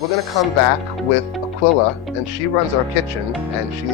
We're going to come back with Aquilla, and she runs our kitchen, and she's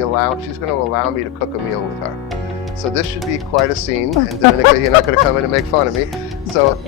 going to allow me to cook a meal with her. So this should be quite a scene, and Dominica, you're not going to come in and make fun of me. So,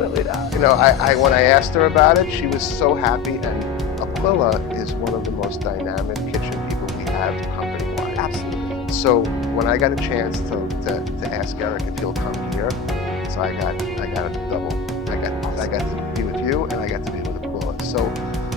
you know, when I asked her about it, she was so happy, and Aquilla is one of the most dynamic kitchen people we have company-wide. Absolutely. So when I got a chance to ask Eric if he'll come here, so I got a double. I got to be with you, and I got to be with Aquilla. So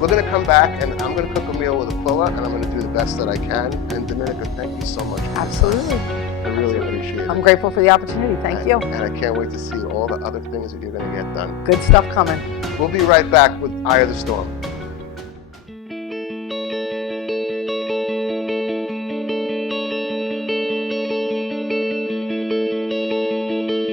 we're going to come back, and I'm going to cook a meal with Aquilla, and I'm going to do the best that I can. And Dominica, thank you so much. Absolutely. I really appreciate it. I'm grateful for the opportunity. Thank you. And I can't wait to see all the other things that you're going to get done. Good stuff coming. We'll be right back with Eye of the Storm.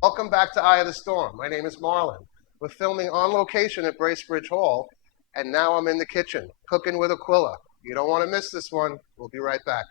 Welcome back to Eye of the Storm. My name is Marlon. We're filming on location at Bracebridge Hall, and now I'm in the kitchen, cooking with Aquilla. You don't want to miss this one. We'll be right back.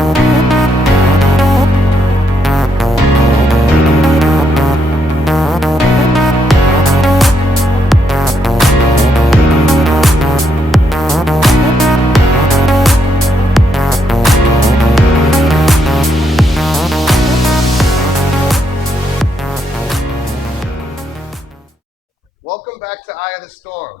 Welcome back to Eye of the Storm.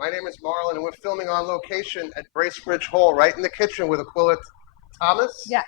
My name is Marlon, and we're filming on location at Bracebridge Hall, right in the kitchen with Aquilla Thomas. Yes.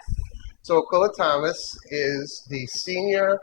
So Aquilla Thomas is the Senior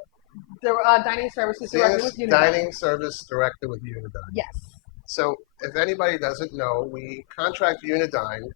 Dining Services Director with Unidyne. Dining Service Director with Unidyne. Yes. So if anybody doesn't know, we contract Unidyne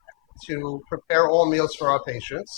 to prepare all meals for our patients.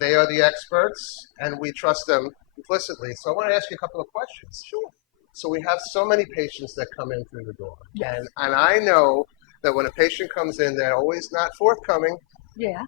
They are the experts, and we trust them implicitly. So I want to ask you a couple of questions. Sure. So we have so many patients that come in through the door. Yes. And I know that when a patient comes in, they're always not forthcoming. Yeah.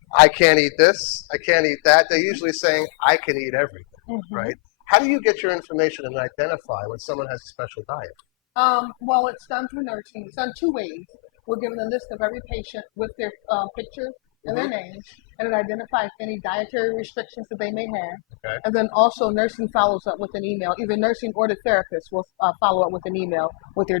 I can't eat this, I can't eat that. They're usually saying, I can eat everything, right? How do you get your information and identify when someone has a special diet? Well, it's done through nursing. It's done two ways. We're given a list of every patient with their picture and their name, and it identifies any dietary restrictions that they may have. Okay. And then also nursing follows up with an email. Either nursing or the therapist will follow up with an email with their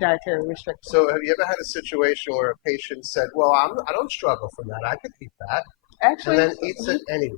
dietary restrictions. So have you ever had a situation where a patient said, well, I don't struggle from that, I could eat that, Actually, and then eats it anyway?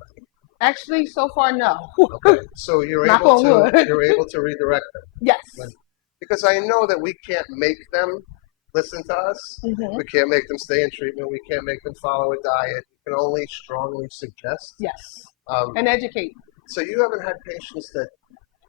Actually, so far, no. Okay, so you're Knock able on wood. to redirect them. Yes. Because I know that we can't make them listen to us. Mhm. We can't make them stay in treatment. We can't make them follow a diet. We can only strongly suggest. Yes. Um, And educate. so you haven't had patients that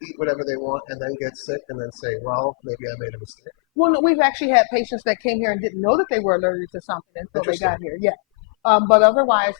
eat whatever they want and then get sick and then say, well, maybe I made a mistake. Well, no, we've actually had patients that came here and didn't know that they were allergic to something until they got here. Yeah. But otherwise,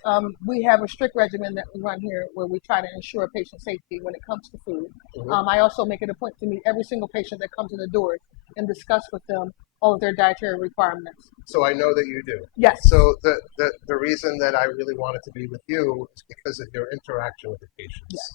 we have a strict regimen that we run here where we try to ensure patient safety when it comes to food. I also make it a point to meet every single patient that comes in the door and discuss with them all of their dietary requirements. So I know that you do. Yes. So the reason that I really wanted to be with you is because of your interaction with the patients. Yes.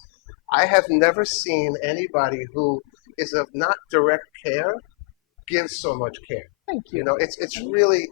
I have never seen anybody who is of not direct care give so much care. Thank you. You know, it's really,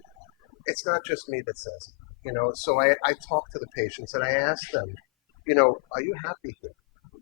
it's not just me that says it. You know, so I talk to the patients and I ask them, you know, are you happy here?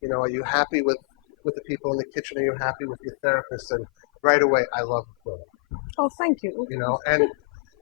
You know, are you happy with the people in the kitchen? Are you happy with your therapist? And right away, I love Aquilla. Oh, thank you. You know, and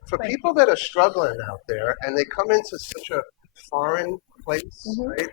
for people that are struggling out there and they come into such a foreign place, right?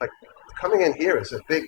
Like coming in here is a big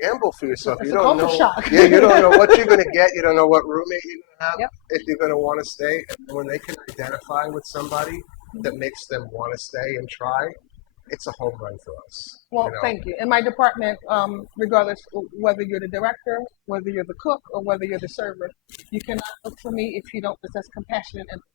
gamble for yourself. It's You a don't culture know. shock. Yeah, you don't know what you're going to get. You don't know what roommate you're going to have. Yep. If you're going to want to stay, and when they can identify with somebody that makes them want to stay and try, it's a home run for us. Well, you know? thank you. In my department, regardless of whether you're the director, whether you're the cook, or whether you're the server, you cannot look for me if you don't possess compassion and empathy.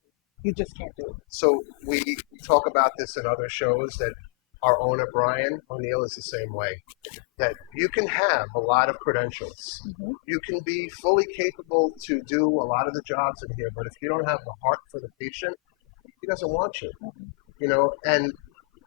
You just can't do it. So we talk about this in other shows that our owner, Brian O'Neill, is the same way. That you can have a lot of credentials. You can be fully capable to do a lot of the jobs in here, but if you don't have the heart for the patient, he doesn't want you. You know, and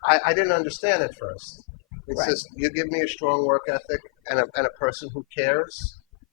I didn't understand at first. It's just, you give me a strong work ethic and a person who cares,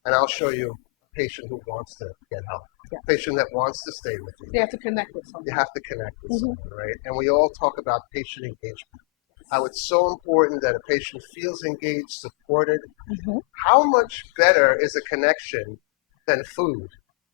and I'll show you a patient who wants to get help. Yeah. A patient that wants to stay with you. You have to connect with someone. You have to connect with someone, right? And we all talk about patient engagement. How it's so important that a patient feels engaged, supported. How much better is a connection than food?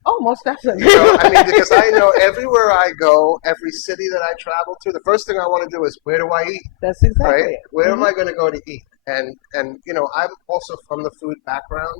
Oh, most definitely. You know, I mean, because I know everywhere I go, every city that I travel to, the first thing I want to do is, where do I eat? That's exactly Right? it. Where am I going to go to eat? And you know, I'm also from the food background,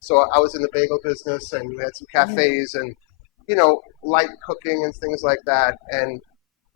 so I was in the bagel business, and we had some cafes, and you know, light cooking and things like that. And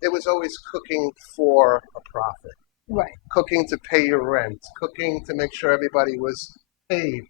it was always cooking for a profit, Right. cooking to pay your rent, cooking to make sure everybody was paid.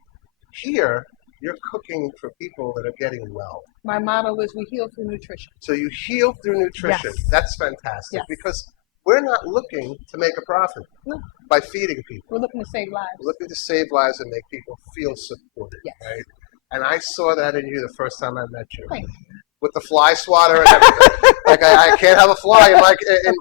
Here, you're cooking for people that are getting well. My motto is we heal through nutrition. So you heal through nutrition. Yes. That's fantastic Yes. because we're not looking to make a profit No. by feeding people. We're looking to save lives. We're looking to save lives and make people feel supported, Yes. right? And I saw that in you the first time I met you. Thank you. With the fly swatter and everything. Like I can't have a fly Pulling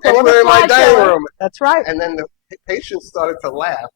anywhere the in my fly dining killer. room. That's right. And then the patients started to laugh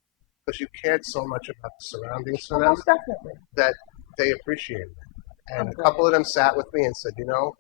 because you cared so much about the surroundings for them Most definitely. that they appreciated it. And I'm a glad. couple of them sat with me and said, you know,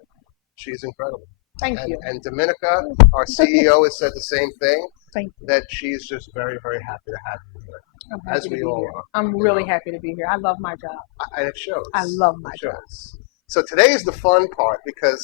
she's incredible. Thank And, you. and Dominica, our CEO, has said the same thing, Thank you. that she's just very, very happy to have you here. I'm As happy to we be all here. are, I'm you really know. happy to be here. I love my job. And it shows. I love my It job. shows. So today is the fun part because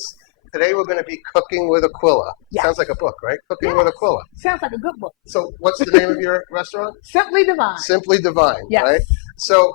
today we're going to be cooking with Aquilla. Yes. Sounds like a book, right? Cooking Yes. with Aquilla. Sounds like a good book. So what's the name of your restaurant? Simply Divine. Simply Divine, Yes. right? So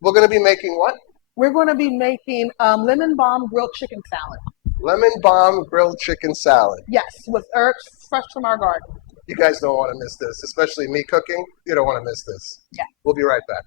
we're going to be making what? We're going to be making lemon balm grilled chicken salad. Lemon balm grilled chicken salad. Yes, with herbs fresh from our garden. You guys don't want to miss this, especially me cooking. You don't want to miss this. Yeah. We'll be right back.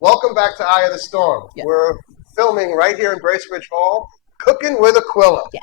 Welcome back to Eye of the Storm. Yes. We're filming right here in Bracebridge Hall, Cooking with Aquilla. Yes.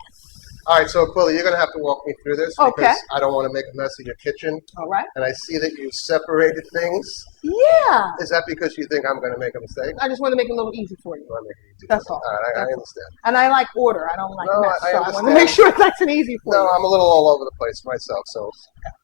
All right, so Aquilla, you're going to have to walk me through this Okay. because I don't want to make a mess of your kitchen. All right. And I see that you separated things. Yeah. Is that because you think I'm going to make a mistake? I just want to make it a little easy for you. You want to make it easy That's for me? all. All right, I That's all. understand. And I like order. I don't like No, mess. I so I want to understand. make sure it's nice and easy for No, you. I'm a little all over the place myself. So,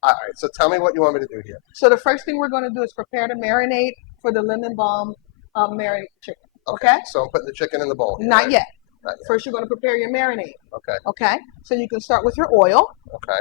all right. So tell me what you want me to do here. So the first thing we're going to do is prepare the marinade for the lemon balm marinated chicken. Okay? So I'm putting the chicken in the bowl. Here, Not right? yet. Not yet. First, you're going to prepare your marinade. Okay. Okay? So you can start with your oil. Okay.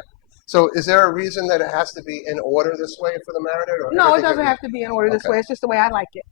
So is there a reason that it has to be in order this way for the marinade? Or No, it everything doesn't can have to be in order this Okay. way. It's just the way I like it.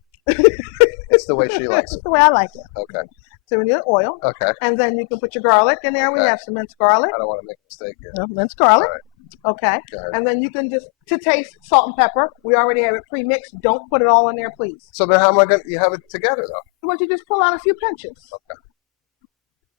It's the way she likes It's it. the way I like it. Okay. So we need oil. Okay. And then you can put your garlic in there. We Okay. have some minced garlic. I don't want to make a mistake here. Minced garlic. All right. Okay. Okay. And then you can just, to taste, salt and pepper. We already have it pre-mixed. Don't put it all in there, please. So then how am I going to, you have it together though? Why don't you just pull out a few pinches? Okay.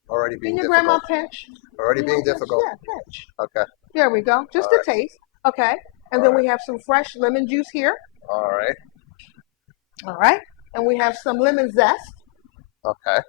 Already being Can your difficult. grandma pinch? Already You being want to pinch? difficult. Yeah, pinch. Okay. There we go. Just All a right. taste. Okay. And All then right. we have some fresh lemon juice here. All right. All right. And we have some lemon zest. Okay.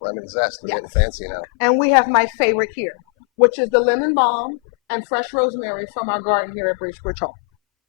Lemon zest. We're Yes. getting fancy now. And we have my favorite here, which is the lemon balm and fresh rosemary from our garden here at Bracebridge Hall.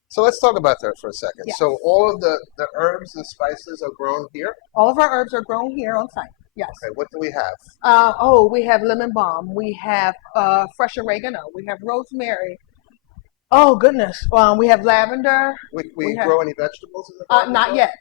So let's talk about that for a second. Yes. So all of the herbs and spices are grown here? All of our herbs are grown here on site. Yes. Okay, what do we have? We have lemon balm. We have fresh oregano. We have rosemary. Oh, goodness. We have lavender. We grow any vegetables in the garden? Not as well? yet.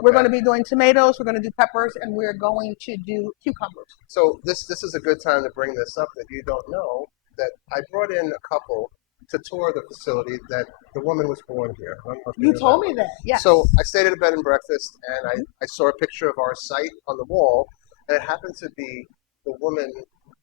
We're Okay. going to be doing tomatoes. We're going to do peppers, and we're going to do cucumbers. So this is a good time to bring this up that you don't know, that I brought in a couple to tour the facility that the woman was born here. I don't know if You know told that. me that. Yes. So I stayed at a bed and breakfast, and I saw a picture of our site on the wall, and it happened to be the woman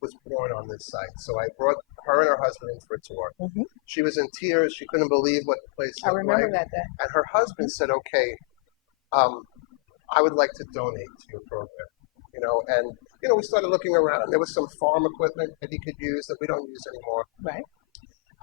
was born on this site. So I brought her and her husband in for a tour. Mhm. She was in tears. She couldn't believe what the place I looked remember like. that day. And her husband said, okay, I would like to donate to your program. And we started looking around. There was some farm equipment that he could use that we don't use anymore. Right.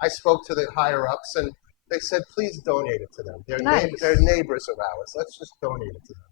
I spoke to the higher ups, and they said, please donate it to them. They're, Nice. they're neighbors of ours. Let's just donate it to them.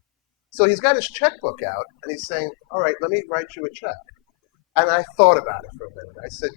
So he's got his checkbook out, and he's saying, all right, let me write you a check. And I thought about it for a minute. I said,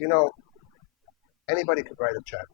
anybody could write a check.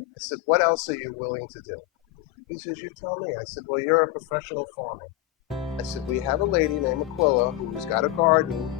I said, what else are you willing to do? He says, you tell me. I said, well, you're a professional farmer. I said, we have a lady named Aquilla who's got a garden,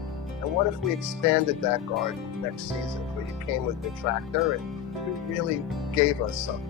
and what if we expanded that garden next season, where you came with your tractor and you really gave us something?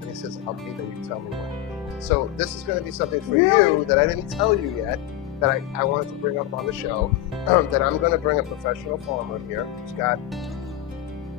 And he says, I'll be there, you tell me when. So this is going to be something for you that I didn't tell you yet, that I wanted to bring up on the show, that I'm going to bring a professional farmer here who's got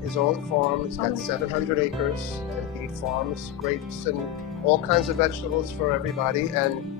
his own farm. He's got 700 acres, and he farms grapes and all kinds of vegetables for everybody, and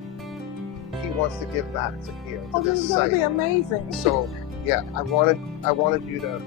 he wants to give back to here, to This this is going to be site. amazing. So yeah, I wanted you to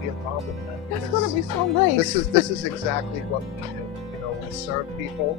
be involved in that. That's because going to be so nice. this is exactly what we do. We serve people,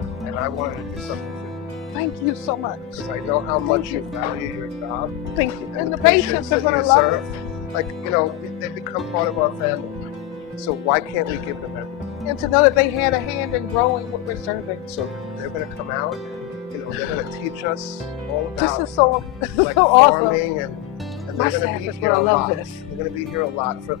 and I wanted to do something for you Thank you so much. because I know how much you value your job Thank you. And the patients patients are that going to you love serve. it. Like, they become part of our family. So why can't we give them everything? And to know that they had a hand in growing what we're serving. So they're going to come out, and they're going to teach us all This about is so, like so awesome. farming, and My they're going staff to is be here going a to love lot. this. They're going to be here a lot for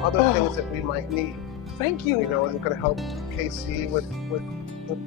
other things that we might need. Thank you. And they're going to help KC with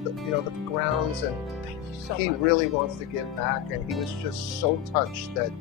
the grounds, and Thank you so he much. really wants to give back, and he was just so touched that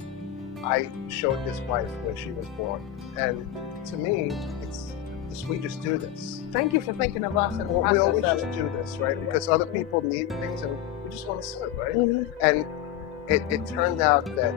I showed his wife where she was born. And to me, we just do this. Thank you for thinking of us and the We process always of just it. do this, right? Because other people need things, and we just want to serve, right? Mhm. And it turned out that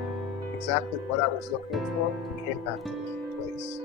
exactly what I was looking for came back to this place.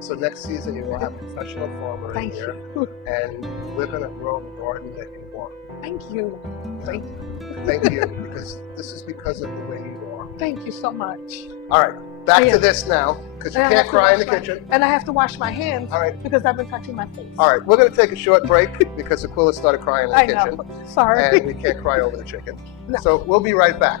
So next season, you will have a professional farmer in Thank here, you. and we're going to grow the garden that you want. Thank you. Thank you. Thank you, because this is because of the way you are. Thank you so much. All right, back Yeah. to this now, because you And I can't have to cry in the wash my- kitchen. And I have to wash my hands All right. because I've been touching my face. All right, we're going to take a short break because Aquilla started crying in the I kitchen. know. Sorry. And we can't cry over the chicken. No. So we'll be right back.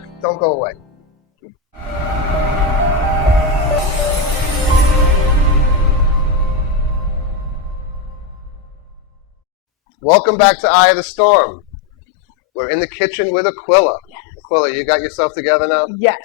Don't go away. Welcome back to Eye of the Storm. We're in the kitchen with Aquilla. Aquilla, you got yourself together now? Yes.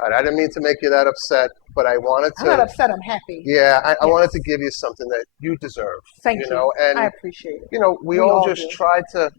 All right, I didn't mean to make you that upset, but I wanted I'm not to. upset. I'm happy. Yeah, I Yes. wanted to give you something that you deserve. Thank you. know, and I appreciate it. we We all all just do. try to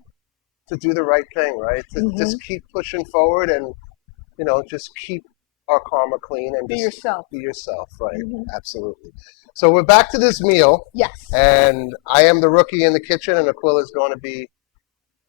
do the right thing, right? To just keep pushing forward, and just keep our karma clean, and Be just yourself. be yourself, right? Mhm. Absolutely. So we're back to this meal, Yes. and I am the rookie in the kitchen, and Aquila is going to be,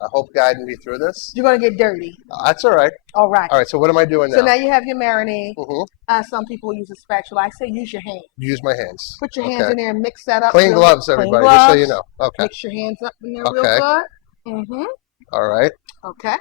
I hope, guiding me through this. You're going to get dirty. That's all right. All right. All right. So what am I doing now? So now you have your marinade. hmm Some people use a spatula. I say use your hands. Use my hands. Put your hands Okay. in there and mix that up. Clean real- gloves, clean everybody, just so you gloves. know. Okay. Mix your hands up in there Okay. real good. Mm-hmm. All right. Okay.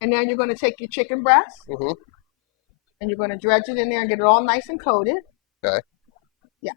And now you're going to take your chicken breast Mm-hmm. and you're going to dredge it in there and get it all nice and coated. Okay. Yes.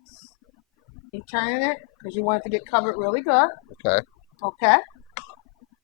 Keep turning it because you want it to get covered really good. Okay. Okay.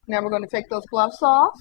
Now we're going to take those gloves off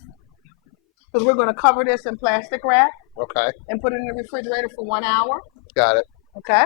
because we're going to cover this in plastic wrap Okay. and put it in the refrigerator for 1 hour. Got it. Okay.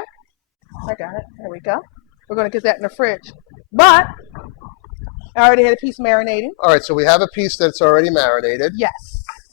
I got it. There we go. We're going to get that in the fridge. But I already had a piece marinating. All right, so we have a piece that's already marinated. Yes.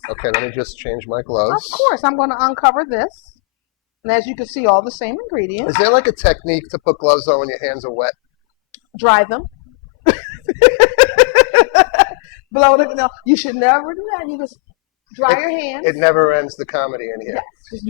Okay, let me just change my gloves. Of course. I'm going to uncover this. And as you can see, all the same ingredients. Is there like a technique to put gloves on when your hands are wet? Dry them. Blow it. No, you should never do that. You just dry your hands. It never ends the comedy in here. Yes.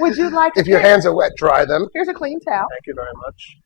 Would you like If your hands are wet, dry them. Here's a clean towel. Thank you very much.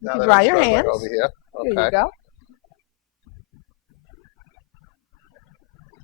You Now can that dry I'm your struggling hands. over here. Okay. There you go.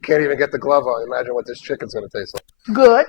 Can't even get the glove on. Imagine what this chicken's going to taste like. Good.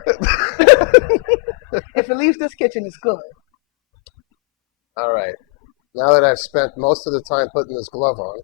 If it leaves this kitchen, it's good. All right. Now that I've spent most of the time putting this glove on.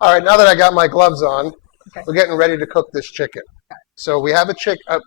All right, now that I got my gloves on, we're getting ready to cook this chicken. So we have a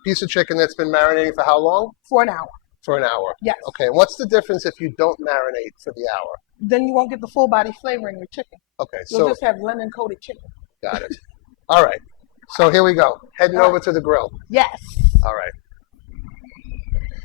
piece of chicken that's been marinating for how long? For an hour. For an hour. Yes. Okay, and what's the difference if you don't marinate for the hour? Then you won't get the full body flavor in your chicken. Okay, You'll just have lemon coated chicken. Got it. All right. So here we go. Heading over to the grill. Yes. All right.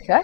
Okay.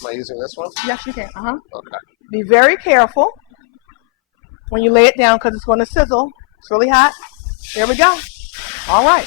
Am I using this one? Yes, you can. Okay. Be very careful when you lay it down because it's going to sizzle. It's really hot. There we go. All right.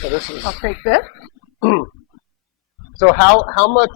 So this is. I'll take this. So how long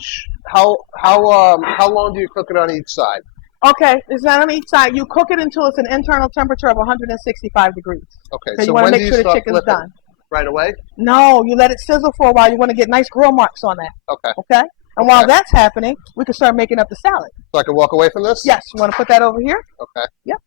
do you cook it on each side? Okay, it's not on each side. You cook it until it's an internal temperature of 165 degrees. Okay. So you when want to do make you sure the start chicken's flipping? done. Right away? No, you let it sizzle for a while. You want to get nice grill marks on that. Okay. Okay? And while that's happening, we can start making up the salad. So I can walk away from this? Yes. You want to put that over here? Okay. Yep.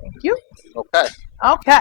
Thank you. Okay. Okay.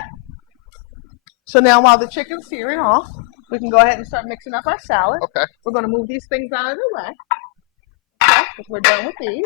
So now while the chicken's searing off, we can go ahead and start mixing up our salad. Okay. We're going to move these things out of the way. Okay, because we're done with these.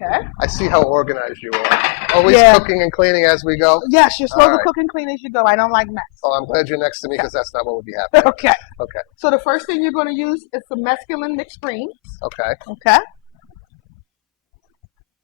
Okay. I see how organized you are. Always cooking and cleaning as we go? Yes, you're supposed All to cook and clean as you go. I don't like mess. Oh, I'm glad you're next to me because that's not what would be happening. Okay. Okay. So the first thing you're going to use is some mesclun mixed greens. Okay. Okay.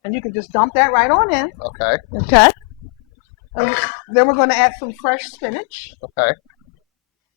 And you can just dump that right on in. Okay. Okay. And then we're going to add some fresh spinach. Okay.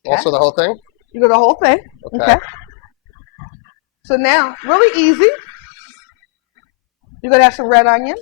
Also the whole thing? You go the whole thing. Okay. So now, really easy. You're going to have some red onion.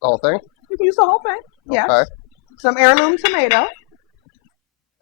The whole thing? You can use the whole thing. Yes. Okay. Some heirloom tomato.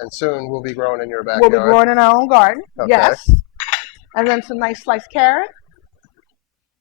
And soon we'll be growing in your backyard. We'll be growing in our own garden. Okay. Yes. And then some nice sliced carrot.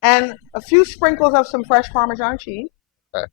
And a few sprinkles of some fresh Parmesan cheese. Okay.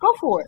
Go for it.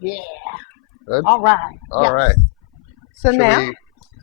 Yeah. Good? All right. All right. So Should now, we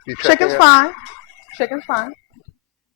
be checking chicken's it? fine. Chicken's fine.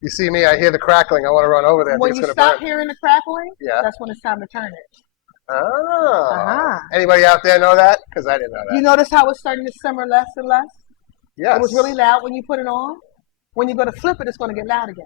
You see me, I hear the crackling. I want to run over there. I When think you it's going to stop burn. hearing the crackling, Yeah. that's when it's time to turn it. Oh. Anybody out there know that? Because I didn't know that. You notice how it's starting to simmer less and less? Yes. It was really loud when you put it on. When you go to flip it, it's going to get loud again.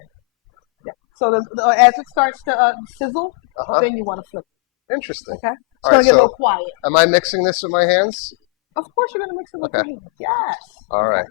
Yeah. So as it starts to sizzle, then you want to flip it. Interesting. Okay? It's All going right, to get a so little quiet. am I mixing this with my hands? Of course, you're going to mix it with your hands. Yes. All right.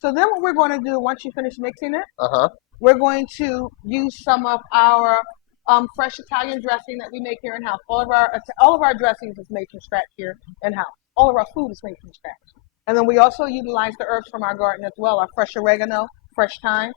So then what we're going to do, once you finish mixing it, Uh-huh. we're going to use some of our fresh Italian dressing that we make here in-house. All of our dressings is made from scratch here in-house. All of our food is made from scratch. And then we also utilize the herbs from our garden as well, our fresh oregano, fresh thyme,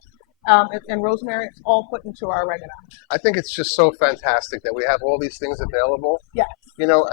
and rosemary. It's all put into our oregano. I think it's just so fantastic that we have all these things available. Yes. You know,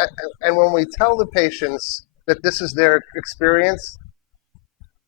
and when we tell the patients that this is their experience,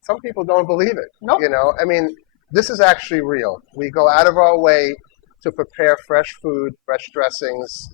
some people don't believe it. Nope. You know, I mean, this is actually real. We go out of our way to prepare fresh food, fresh dressings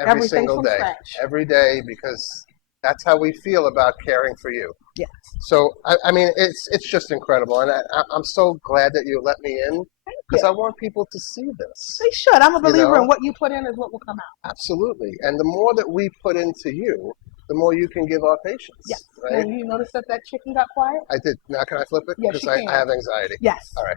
every Everything single from day. scratch. Every day, because that's how we feel about caring for you. Yes. So, I mean, it's just incredible. And I'm so glad that you let me in because I want people to see this. They should. I'm a believer know? in what you put in is what will come out. Absolutely. And the more that we put into you, the more you can give our patients. Yes. Right? And you notice that chicken got quiet? I did. Now can I flip it? Yes, Because you can. I have anxiety. Yes. All right.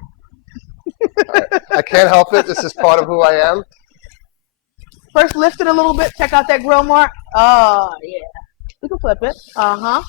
All right. I can't help it. This is part of who I am. First, lift it a little bit. Check out that grill mark. Oh, yeah. You can flip it. Uh-huh.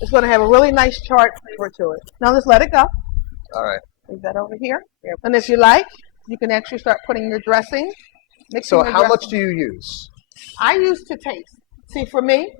It's going to have a really nice charred flavor to it. Now let's let it go. All right. Leave that over here. And if you like, you can actually start putting your dressing. So how much do you use? I use to taste. See, for me,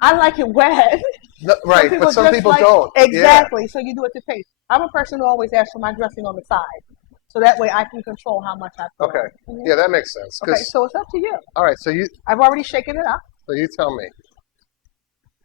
I like it wet. No, right, but some people don't. Exactly. So you do it to taste. I'm a person who always asks for my dressing on the side, so that way I can control how much I put. Okay. Yeah, that makes sense. Okay, so it's up to you. All right, so I've already shaken it up. So you tell me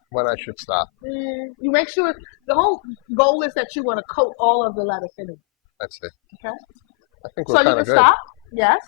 when I should stop. You make sure the whole goal is that you want to coat all of the lettuce in it. That's it. Okay. I think we're So you kind can of good. stop. Yes.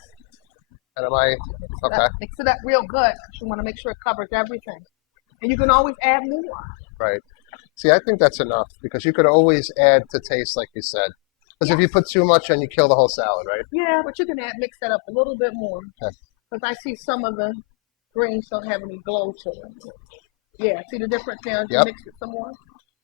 And am I okay? Mix it up real good. You want to make sure it covers everything, and you can always add more. Right. See, I think that's enough because you could always add to taste, like you said. Because if you put too much, then you kill the whole salad, right? Yeah, but you can mix that up a little bit more. Okay. Because I see some of the greens don't have any glow to them. Yeah, see the difference there? Yep. Mix it some more.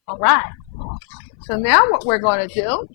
All right. So now what we're going to do.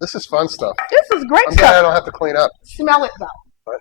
This is fun stuff. This is great I'm stuff. glad I don't have to clean up. Smell it though. What?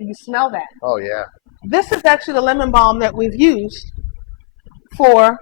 Do you smell that? Oh, yeah. This is actually the lemon balm that we've used for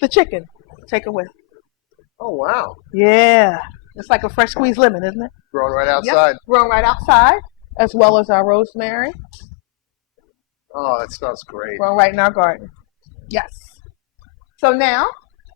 the chicken. Take a whiff. Oh, wow. Yeah. It's like a fresh squeezed lemon, isn't it? Growing right outside. Yep. Grown right outside, as well as our rosemary. Oh, that smells great. Grown right in our garden. Yes. So now,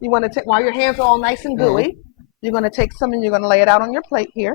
you want to take, while your hands are all nice and gooey, you're going to take some and you're going to lay it out on your plate here.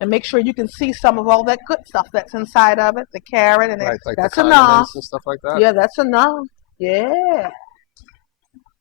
And make sure you can see some of all that good stuff that's inside of it, the carrot and Right, like that's the enough. condiments and stuff like that. Yeah, that's enough. Yeah.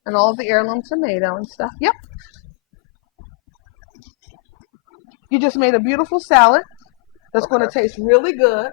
And all the heirloom tomato and stuff. Yep. You just made a beautiful salad that's going to taste really good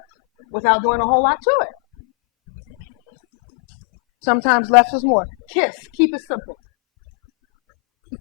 without doing a whole lot to it. Sometimes less is more. Kiss. Keep it simple.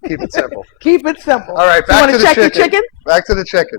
Keep it simple. Keep it simple. All right, back to the check chicken. your chicken? Back to the chicken.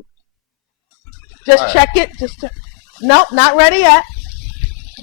Just All right. check it. Nope, not ready yet.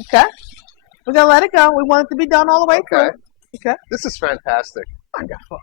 Okay. We're going to let it go. We want it to be done all the way Okay. through. Okay. This is fantastic. Wonderful.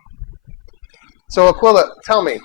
So, Aquilla, tell me,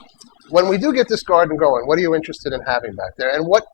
when we do get this garden going, what are you interested in having back there? And what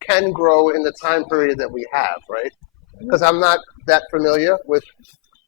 can grow in the time period that we have, right? Because I'm not that familiar with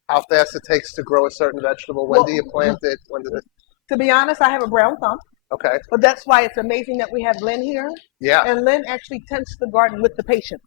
how fast it takes to grow a certain vegetable. When do you plant it? When does it... To be honest, I have a brown thumb. Okay. But that's why it's amazing that we have Lynn here. Yeah. And Lynn actually tends the garden with the patients.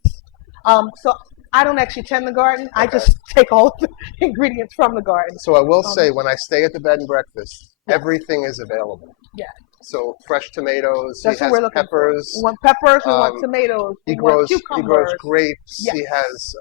So I don't actually tend the garden. I just take all the ingredients from the garden. So I will say, when I stay at the bed and breakfast, everything is available. Yeah. So fresh tomatoes, That's he what has we're looking peppers. for. We want peppers, we want tomatoes, He we want grows cucumbers. grapes. Yes. He has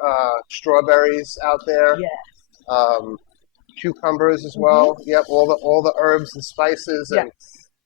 strawberries out there. Yes. Cucumbers as well. Yep, all the herbs and spices. And,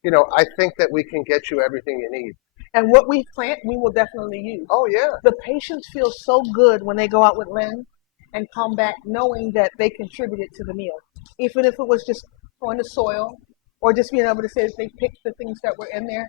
you know, I think that we can get you everything you need. And what we plant, we will definitely use. Oh, yeah. The patients feel so good when they go out with Lynn and come back knowing that they contributed to the meal. Even if it was just on the soil or just being able to say that they picked the things that were in there,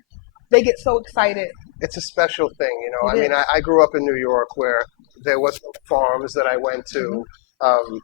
they get so excited. It's a special thing, you know. I mean, I grew up in New York where there was farms that I went to.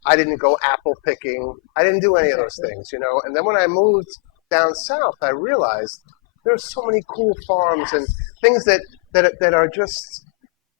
I didn't go apple picking. I didn't do any of those things, you know. And then when I moved down south, I realized there's so many cool farms and things that are just,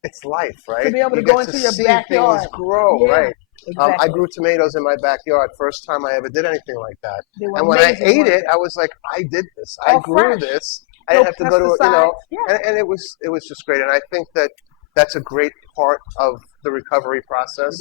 it's life, right? To be able to you go get into to your see backyard. things grow, right? Exactly. I grew tomatoes in my backyard. First time I ever did anything like that. They were And when I amazing, ate weren't it, they? I was like, I did this. All I grew fresh. this. I No didn't have to go to, you know, pesticides. and it was just great. And I think that that's a great part of the recovery process,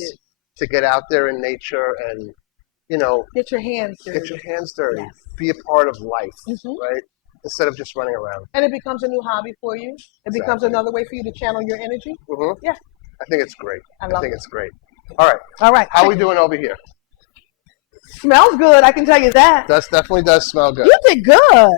to get out there in nature and, you know, Get your hands dirty. get your hands dirty, Yes. be a part of life, Mhm. right? Instead of just running around. And it becomes a new hobby for you. It becomes Exactly. another way for you to channel your energy. Hmm. Yeah. I think it's great. I I love think it. it's great. All right. All right. How are we doing over here? Smells good, I can tell you that. That definitely does smell good. You did good. What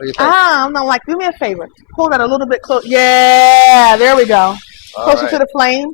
do you think? I'm not like, do me a favor. Pull that a little bit close. Yeah, there we go. All Closer right. to the flame.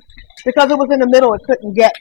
Because it was in the middle, it couldn't get,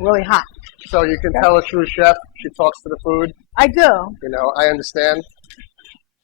really hot. So you can tell a true chef. She talks to the food. I do. You know, I understand.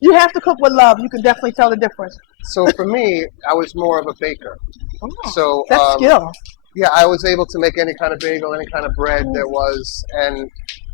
You have to cook with love. You can definitely tell the difference. So for me, I was more of a baker. Oh, So that's skill. yeah, I was able to make any kind of bagel, any kind of bread there was, and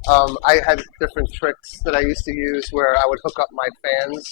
I had different tricks that I used to use where I would hook up my fans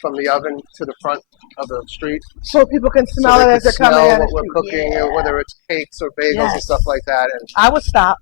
from the oven to the front of the street. So people can So smell they it could as they're coming smell out. what we're cooking, whether it's cakes or bagels and stuff like that. And I would stop.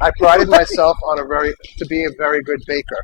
I prided myself on to be a very good baker.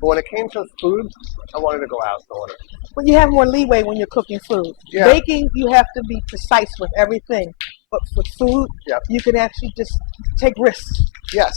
But when it came to food, I wanted to go out and order. Well, you have more leeway when you're cooking food. Yeah. Baking, you have to be precise with everything. But for food, you can actually just take risks. Yes.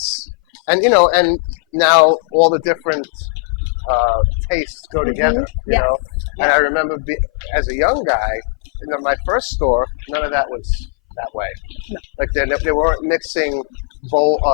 And, and now all the different tastes go together, you know. And I remember as a young guy, my first store, none of that was that way. No. Like they weren't mixing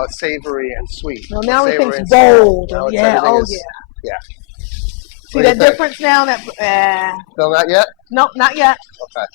savory and sweet. No, now savory everything's bold. Now Yeah. Yeah. See that difference now? Still not yet? No, not yet. Okay.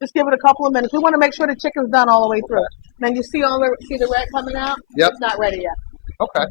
Just give it a couple of minutes. We want to make sure the chicken's done all the way through. Then you see the red coming out? Yep. It's not ready yet. Okay.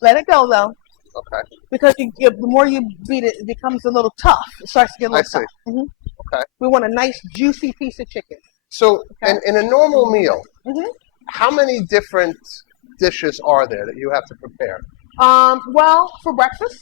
Let it go though. Okay. Because the more you beat it, it becomes a little tough. It starts to get a little tough. Okay. We want a nice juicy piece of chicken. So in a normal meal, how many different dishes are there that you have to prepare? Well, for breakfast,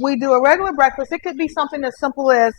we do a regular breakfast. It could be something as simple as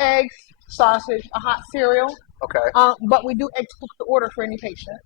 eggs, sausage, a hot cereal. Okay. But we do eggs cooked to order for any patient.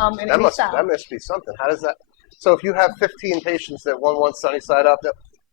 And that must be something. How does that? So if you have 15 patients that want sunny side up,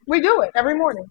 we do it every morning.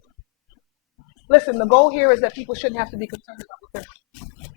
Listen, the goal here is that people shouldn't have to be concerned about what they're doing.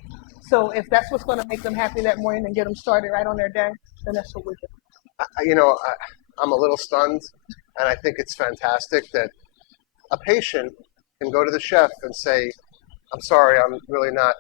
So if that's what's going to make them happy that morning and get them started right on their day, then that's what we do. I'm a little stunned, and I think it's fantastic that a patient can go to the chef and say, "I'm sorry, I'm really not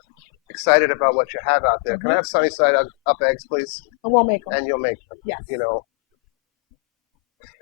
excited about what you have out there. Can I have sunny side up eggs, please?" And we'll make them. And you'll make them. Yes.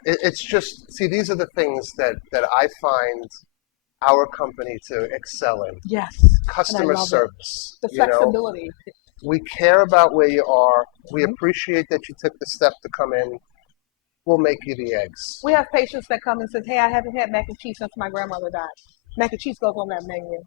It's just, see, these are the things that I find our company to excel in. Yes. Customer service. The flexibility. We care about where you are. We appreciate that you took the step to come in. We'll make you the eggs. We have patients that come and say, "Hey, I haven't had mac and cheese since my grandmother died." Mac and cheese goes on that menu.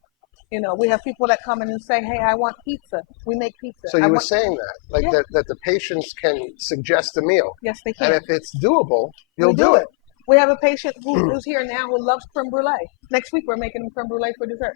We have people that come in and say, "Hey, I want pizza." We make pizza. So you were saying that, that the patients can suggest a meal. Yes, they can. And if it's doable, you'll do it. We have a patient who's here now who loves creme brulee. Next week, we're making him creme brulee for dessert.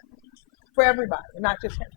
For everybody, not just him.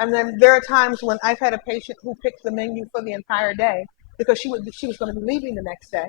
And then there are times when I've had a patient who picked the menu for the entire day because she was going to be leaving the next day.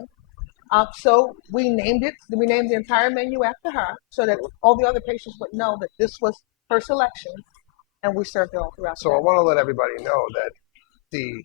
So we named it. We named the entire menu after her so that all the other patients would know that this was her selection, and we served it all throughout. So I want to let everybody know that the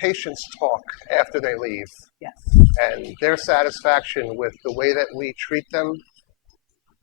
patients talk after they leave. Yes. And their satisfaction with the way that we treat them,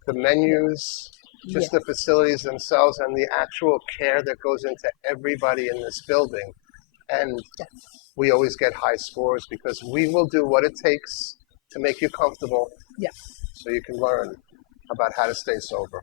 the menus, just the facilities themselves, and the actual care that goes into everybody in this building. And we always get high scores because we will do what it takes to make you comfortable. Yes. So you can learn about how to stay sober.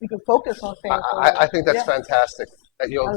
You can focus on things. I think that's fantastic that you'll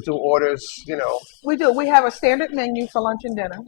do orders. We do. We have a standard menu for lunch and dinner.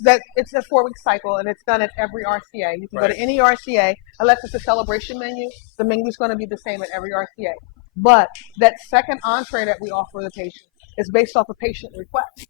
That it's a 4-week cycle, and it's done at every RCA. You can go to any RCA, unless it's a celebration menu. The menu is going to be the same at every RCA. But that second entree that we offer the patient is based off a patient request.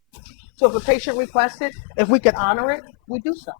So if a patient requests it, if we can honor it, we do so.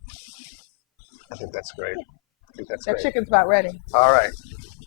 I think that's great. That chicken's about ready. All right.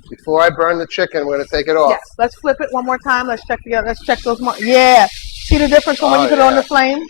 Before I burn the chicken, we're going to take it off. Yes. Let's flip it one more time. Let's check together. Let's check those marks. Yeah. See the difference from when you put it on the flame?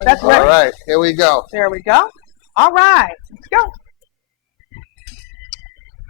That's ready. All right. Here we go. There we go. All right. Let's go.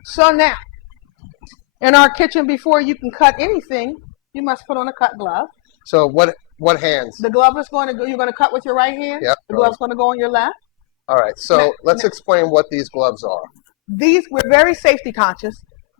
So now, in our kitchen, before you can cut anything, you must put on a cut glove. So what hands? The glove is going to go. You're going to cut with your right hand. Yep. The glove's going to go on your left. All right. So let's explain what these gloves are. We're very safety conscious.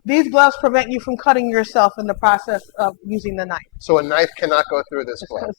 These gloves prevent you from cutting yourself in the process of using the knife. So a knife cannot go through this glove.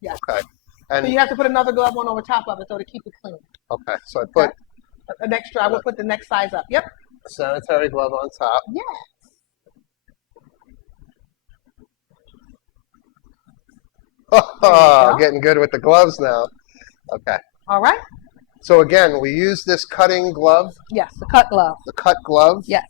Yes. Okay. And so you have to put another glove on over top of it, though, to keep it clean. Okay. So I put an extra. I will put the next size up. Yep. A sanitary glove on top. Yeah. Oh, getting good with the gloves now. Okay. All right. So again, we use this cutting glove. Yes, the cut glove. The cut glove. Yes.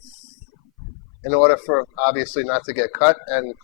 In order for, obviously, not to get cut. And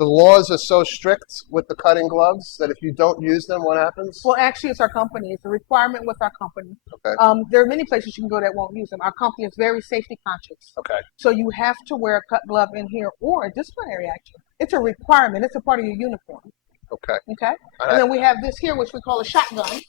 the laws are so strict with the cutting gloves that if you don't use them, what happens? Well, actually, it's our company. It's a requirement with our company. Okay. There are many places you can go that won't use them. Our company is very safety conscious. Okay. So you have to wear a cut glove in here or a disciplinary action. It's a requirement. It's a part of your uniform. Okay. Okay. And then we have this here, which we call a shotgun,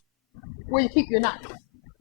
where you keep your knife.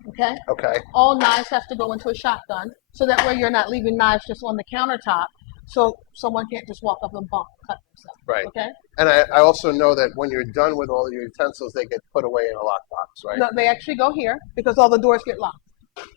Okay. Okay. All knives have to go into a shotgun, so that way you're not leaving knives just on the countertop, so someone can't just walk up and cut themselves. Right. Okay. And I also know that when you're done with all your utensils, they get put away in a lockbox, right? No, they actually go here because all the doors get locked.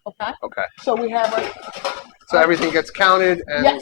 Okay. Okay. So we have So everything gets counted and yes.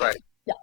right. Yes.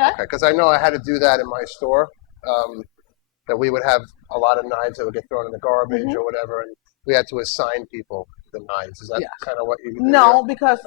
Okay. Okay. Because I know I had to do that in my store. That we would have a lot of knives that would get thrown in the garbage or whatever, and we had to assign people the knives. Is that kind of what you do? No, because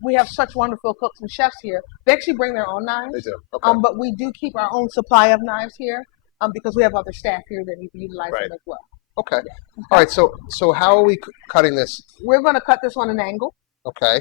we have such wonderful cooks and chefs here. They actually bring their own knives. They do. Okay. But we do keep our own supply of knives here because we have other staff here that need to utilize them as well. Okay. Yeah. All right. So how are we cutting this? We're going to cut this on an angle. Okay.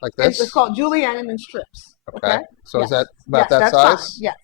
Like this? It's called julienne in strips. Okay. So Yes. is that about Yes, that that's size? fine. Yes.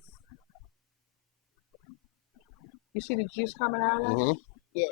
You see the juice coming out of that? Mm-hmm. Yeah.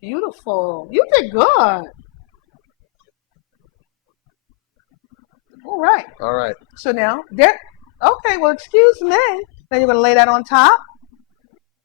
Beautiful. You did good. All right. All right. So now, there. Okay, well, excuse me. Then you're going to lay that on top.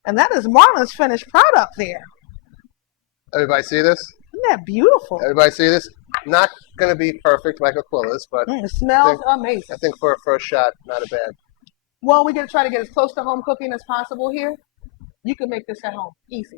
And that is Marlon's finished product there. Everybody see this? Isn't that beautiful? Everybody see this? Not going to be perfect like Aquila's, but It smells amazing. I think for a first shot, not a bad. Well, we're going to try to get as close to home cooking as possible here. You can make this at home. Easy.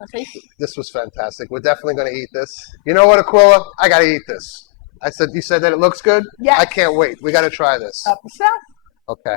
That's tasty. This was fantastic. We're definitely going to eat this. You know what, Aquilla? I got to eat this. You said that it looks good? Yes. I can't wait. We got to try this. Up the stuff. Okay.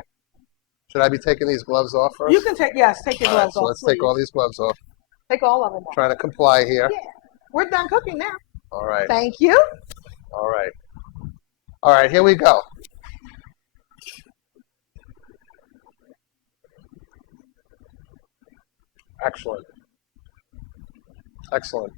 Should I be taking these gloves off first? You can take your All right, gloves so off. let's take all these gloves off. Take all of them off. Trying to comply here. Yeah. We're done cooking now. All right. Thank you. All right. All right, here we go. Excellent. Excellent.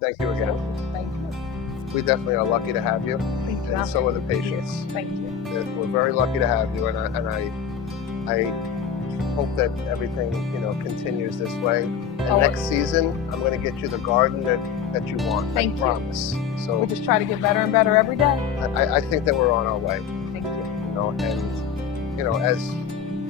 Thank you again. Thank you. We definitely are lucky to have you, Thank you. and so are the patients. Thank you. We're very lucky to have you, and I hope that everything continues this way. And next season, I'm going to get you the garden that you want. Thank you. I promise. So We just try to get better and better every day. I think that we're on our way. Thank you.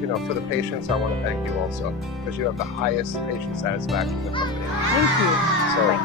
And for the patients, I want to thank you also because you have the highest patient satisfaction in the company. Thank you. So Thank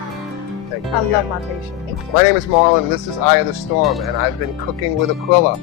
you. thank you. I again. love my patient. Thank you. My name is Marlon, and this is Eye of the Storm, and I've been cooking with Aquilla.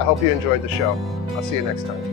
I hope you enjoyed the show. I'll see you next time.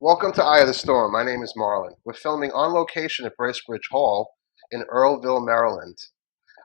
Welcome to Eye of the Storm. My name is Marlon. We're filming on location at Bracebridge Hall in Earlville, Maryland.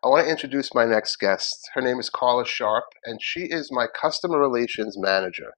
I want to introduce my next guest. Her name is Charla Sharpe, and she is my customer relations manager.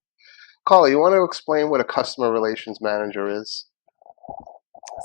Carla, you want to explain what a customer relations manager is?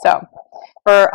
So, for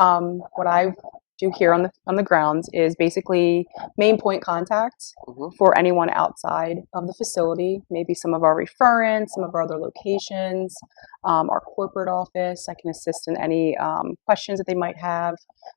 what I do here on the grounds is basically main point contact for anyone outside of the facility. Maybe some of our referrents, some of our other locations, our corporate office. I can assist in any questions that they might have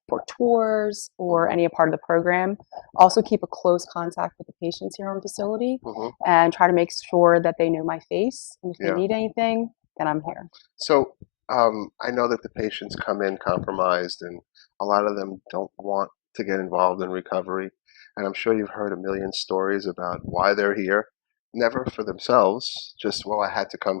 for tours or any part of the program. Also keep a close contact with the patients here on facility and try to make sure that they know my face. And if they need anything, then I'm here. So I know that the patients come in compromised, and a lot of them don't want to get involved in recovery. And I'm sure you've heard a million stories about why they're here. Never for themselves, just, well, I had to come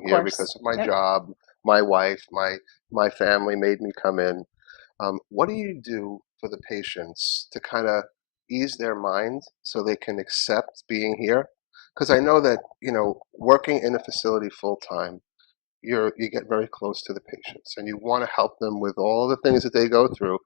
here because of my job, my wife, my family made me come in. What do you do for the patients to kind of ease their mind so they can accept being here? Because I know that, working in a facility full time, you get very close to the patients and you want to help them with all the things that they go through.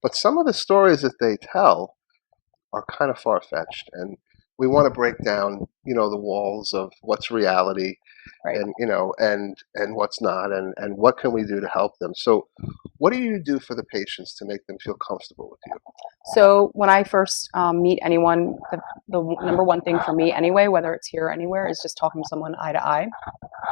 But some of the stories that they tell are kind of far-fetched. And we want to break down, the walls of what's reality Right. and, and what's not, and what can we do to help them. So what do you do for the patients to make them feel comfortable with you? So when I first meet anyone, the number one thing for me anyway, whether it's here or anywhere, is just talking to someone eye to eye.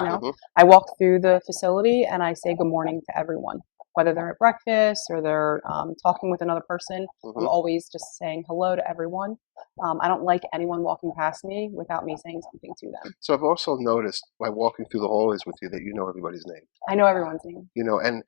You know, Hmm. I walk through the facility and I say good morning to everyone, whether they're at breakfast or they're talking with another person. I'm Hmm. always just saying hello to everyone. I don't like anyone walking past me without me saying something to them. So I've also noticed by walking through the hallways with you that you know everybody's name. I know everyone's name.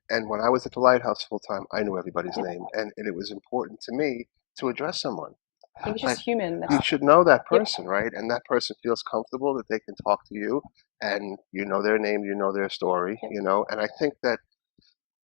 And when I was at the lighthouse full time, I knew everybody's Yep. name, and it was important to me to address someone. I think it's I, just human. you should know that Yep. person, right? And that person feels comfortable that they can talk to you, and you know their name, you know their story, Yep. and I think that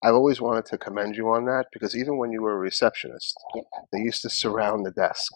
I've always wanted to commend you on that, because even when you were a receptionist, Yep. they used to surround the desk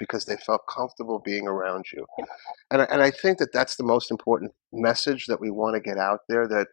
because they felt comfortable being around you. Yep. And I think that that's the most important message that we want to get out there, that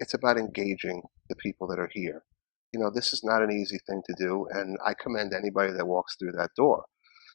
it's about engaging the people that are here. This is not an easy thing to do, and I commend anybody that walks through that door.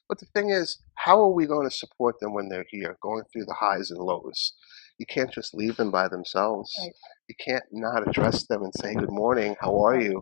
But the thing is, how are we going to support them when they're here, going through the highs and lows? You can't just leave them by themselves. Right. You can't not address them and say, good morning, how are Right. you?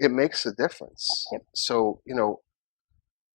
It makes a difference. Yep. So,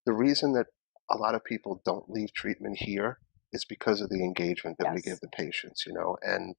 the reason that a lot of people don't leave treatment here is because of the engagement that we Yes. give the patients, and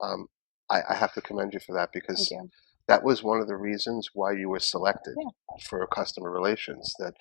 um, I have to commend you for that, Thank because you. that was one of the reasons why you were selected Yeah. for customer relations. That,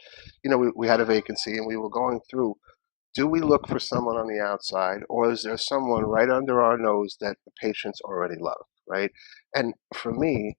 we had a vacancy and we were going through, do we look for someone on the outside, or is there someone right under our nose that the patients already love, right? And for me,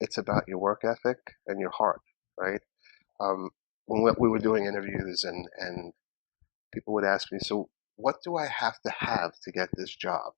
it's about your work ethic and your heart, right? When we were doing interviews, and people would ask me, so what do I have to get this job?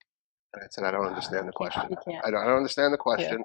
And I said, I don't understand the question. You can't. I don't understand the Yeah. question.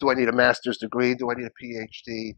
Do I need a master's degree? Do I need a PhD?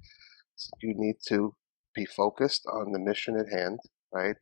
You need to be focused on the mission at hand, right?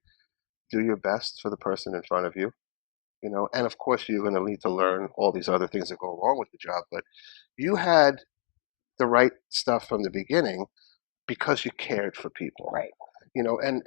Do your best for the person in front of you, and of course you're going to need to learn all these other things that go along with the job. But you had the right stuff from the beginning because you cared for people. Right. And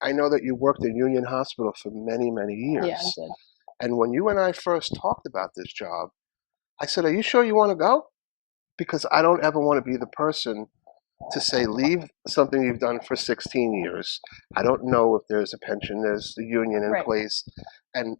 I know that you worked in Union Hospital for many, many years. Yeah, I did. And when you and I first talked about this job, I said, are you sure you want to go? Because I don't ever want to be the person to say, leave something you've done for 16 years. I don't know if there's a pension, there's the union in Right. place. And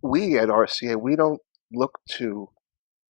we at RCA, we don't look to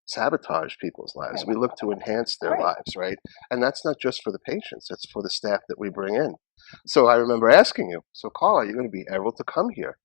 sabotage people's lives. Right. We look to enhance their Right. lives, right? And that's not just for the patients, it's for the staff that we bring in. So I remember asking you, so Carl, are you going to be able to come here?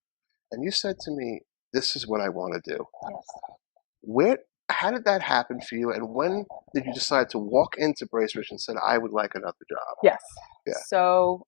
And you said to me, this is what I want to do. Yes. How did that happen for you? And when did you decide to walk into Bracebridge and said, I would like another job? Yes. Yeah. So,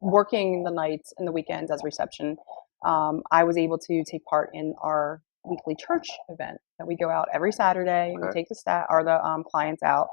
working the nights and the weekends as reception, I was able to take part in our weekly church event that we go out every Saturday and we Okay. take the staff or the clients out,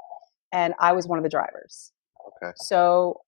and I was one of the drivers. Okay. So,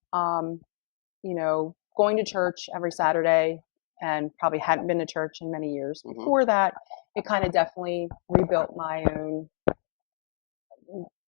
going to church every Saturday and probably hadn't been to church in many years Mhm. before that, it kind of definitely rebuilt my own,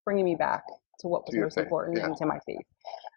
bringing me back to what was To your most faith, important yeah. and to my faith.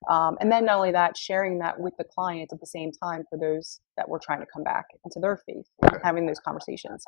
And then not only that, sharing that with the clients at the same time for those that were trying to come back into their faith, Okay. having those conversations.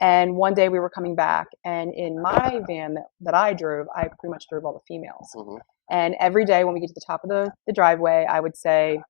And one day we were coming back, and in my van that I drove, I pretty much drove all the females. Mhm. And every day when we get to the top of the driveway, I would say,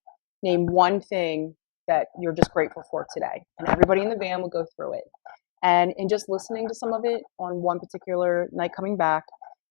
name one thing that you're just grateful for today. And everybody in the van would go through it. And in just listening to some of it on one particular night coming back,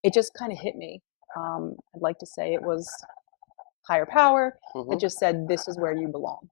it just kind of hit me. I'd like to say it was higher power that Mhm. just said, this is where you belong.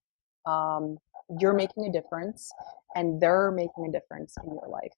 You're making a difference, and they're making a difference in your life.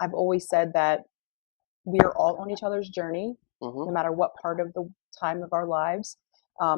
I've always said that we are all on each other's journey, Mhm. no matter what part of the time of our lives.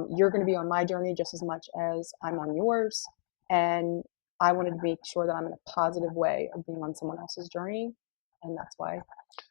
You're going to be on my journey just as much as I'm on yours. And I wanted to make sure that I'm in a positive way of being on someone else's journey. And that's why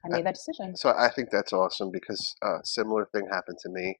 I made that decision. So I think that's awesome, because a similar thing happened to me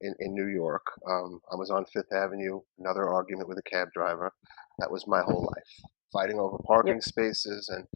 in New York. I was on Fifth Avenue, another argument with a cab driver. That was my whole life, fighting over parking spaces. And,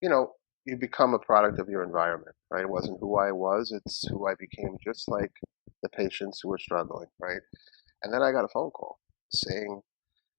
you know, you become a product of your environment, right? It wasn't who I was, it's who I became, just like the patients who were struggling, right? And then I got a phone call. saying,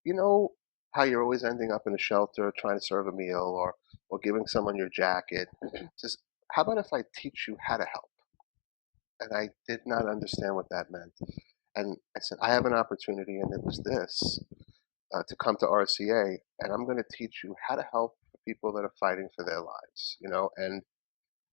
you know how you're always ending up in a shelter trying to serve a meal or giving someone your jacket? Says, how about if I teach you how to help? And I did not understand what that meant. And I said, I have an opportunity, and it was this to come to RCA, and I'm going to teach you how to help the people that are fighting for their lives, you know? And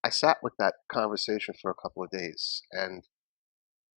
I sat with that conversation for a couple of days. And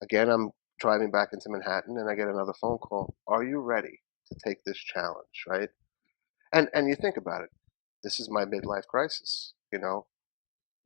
again, I'm driving back into Manhattan, and I get another phone call. Are you ready to take this challenge, right? And you think about it. This is my midlife crisis, you know?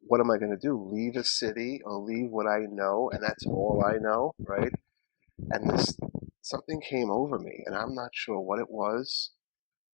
What am I going to do? Leave a city or leave what I know, and that's all I know, right? And this something came over me, and I'm not sure what it was.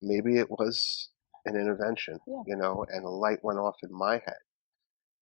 Maybe it was an intervention, Yeah. you know, and a light went off in my head,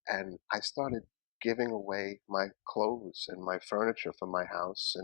and I started giving away my clothes and my furniture from my house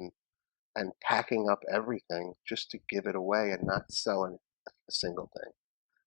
and packing up everything just to give it away and not selling a single thing.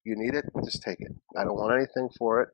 You need it, just take it. I don't want anything for it.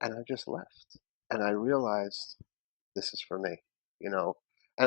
And I just left. And I realized this is for me, you know.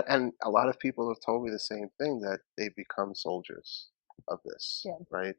And a lot of people have told me the same thing, that they become soldiers of this, Yeah. right?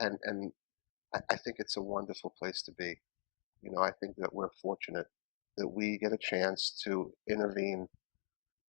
And I think it's a wonderful place to be. You know, I think that we're fortunate that we get a chance to intervene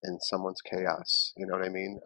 in someone's chaos. You know what I mean?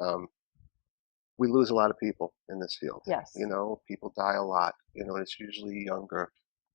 We lose a lot of people in this field. Yes. You know, people die a lot. You know, and it's usually younger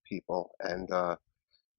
people, and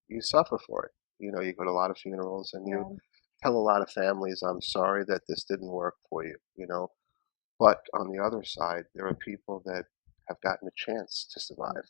you suffer for it. You know, you go to a lot of funerals, and you Yeah. tell a lot of families, "I'm sorry that this didn't work for you." You know, but on the other side, there are people that have gotten a chance to survive.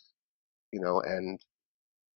You know, and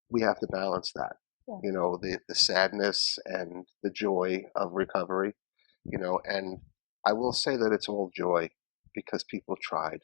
we have to balance that. Yeah. You know, the sadness and the joy of recovery. You know, and I will say that it's all joy because people tried.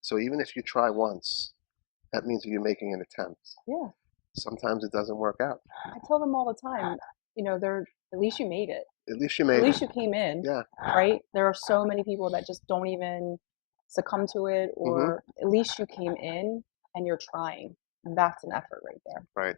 So even if you try once, that means you're making an attempt. Yeah. Sometimes it doesn't work out. I tell them all the time, you know, at least you made it. At least you At made least it. you came in, Yeah. right? There are so many people that just don't even succumb to it, Hmm. or at least you came in and you're trying. That's an effort right there. Right.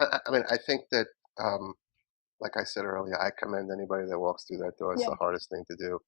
I mean, I think that, like I said earlier, I commend anybody that walks through that door. It's Yeah. the hardest thing to do,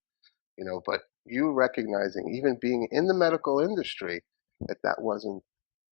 you know. But you recognizing, even being in the medical industry, that that wasn't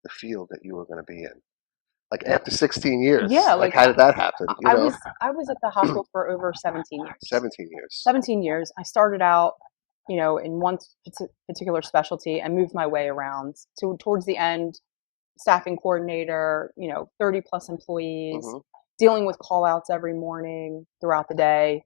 the field that you were going to be in. Like after 16 years, Yeah, like like how did that happen? You I know, was I was at the hospital for over 17 years. 17 years. 17 years. I started out, you know, in one particular specialty and moved my way around to towards the end, staffing coordinator, you know, 30 plus employees, Hmm. dealing with call outs every morning throughout the day.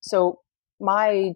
So my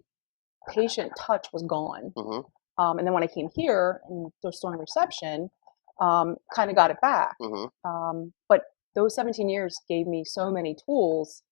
patient touch was gone. Hmm. And then when I came here and was still in reception, kind of got it back. Hmm. But those 17 years gave me so many tools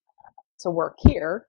to work here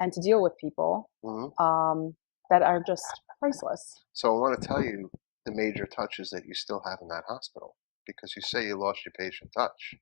and to deal with people Hmm. that are just priceless. So I want to tell you the major touches that you still have in that hospital, because you say you lost your patient touch.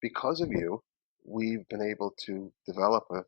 Because of you, we've been able to develop a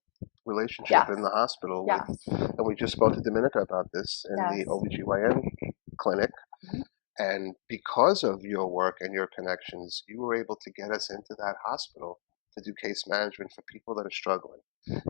relationship Yes. in the hospital with, Yes. and we just spoke to Dominica about this in the Yes. OBGYN clinic. Mhm. And because of your work and your connections, you were able to get us into that hospital to do case management for people that are struggling.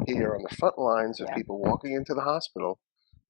Here on the front lines of Yeah. people walking into the hospital,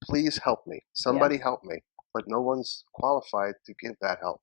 please help me. Somebody help me. But no one's qualified to give that help.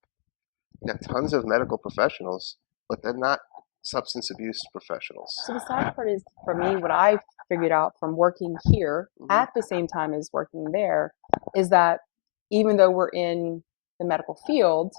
You got tons of medical professionals, but they're not substance abuse professionals. So the sad part is, for me, what I figured out from working here Hmm. at the same time as working there is that even though we're in the medical field,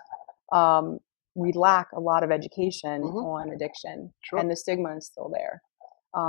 um, we lack a lot of education Hmm. on addiction, Sure. and the stigma is still there.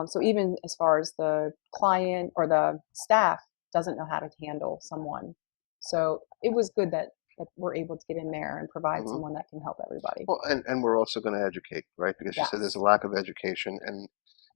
So even as far as the client or the staff doesn't know how to handle someone, so it was good that we're able to get in there and provide Hmm. someone that can help everybody. Well, and we're also going to educate, right? Because you said there's Yes. a lack of education, and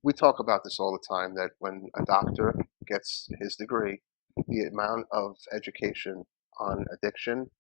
we talk about this all the time, that when a doctor gets his degree, the amount of education on addiction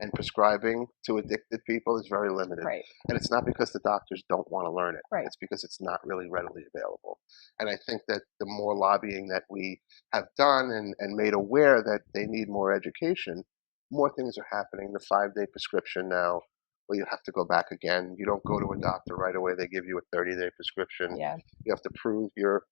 and prescribing to addicted people is very limited. Right. And it's not because the doctors don't want to learn it. Right. It's because it's not really readily available. And I think that the more lobbying that we have done and made aware that they need more education, more things are happening. The 5-day prescription now, where you have to go back again. You don't go to a doctor right away. They give you a 30-day prescription. Yeah. You have to prove your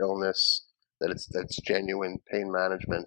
illness, that it's genuine pain management.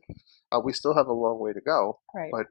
We still have a long way to go, Right. but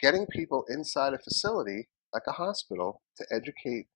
getting people inside a facility like a hospital to educate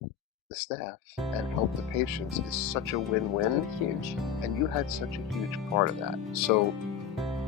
the staff and help the patients is such a win-win, Huge. and you had such a huge part of that. So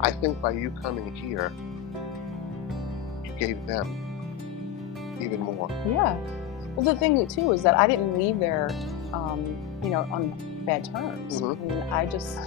I think by you coming here, you gave them even more. Yeah. Well, the thing too is that I didn't leave there, on bad terms. Mhm. I mean, I just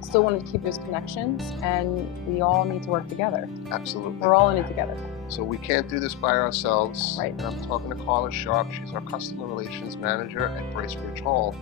still wanted to keep those connections, and we all need to work together. Absolutely. We're all in it together. So we can't do this by ourselves. Right. And I'm talking to Charla Sharpe. She's our customer relations manager at Bracebridge Hall,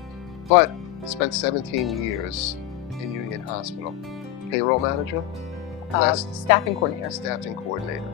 but spent 17 years in Union Hospital. Payroll manager, Staffing coordinator. staffing coordinator.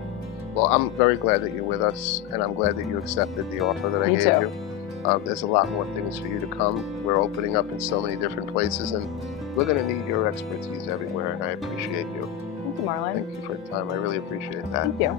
Well, I'm very glad that you're with us, and I'm glad that you accepted the offer that I Me gave too. you. There's a lot more things for you to come. We're opening up in so many different places, and we're going to need your expertise everywhere, and I appreciate you. Thank you, Marlon. Thank you for your time. I really appreciate that. Thank you.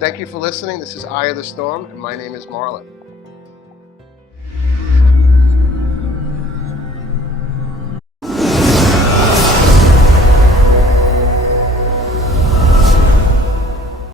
Thank you for listening. This is Eye of the Storm, and my name is Marlon.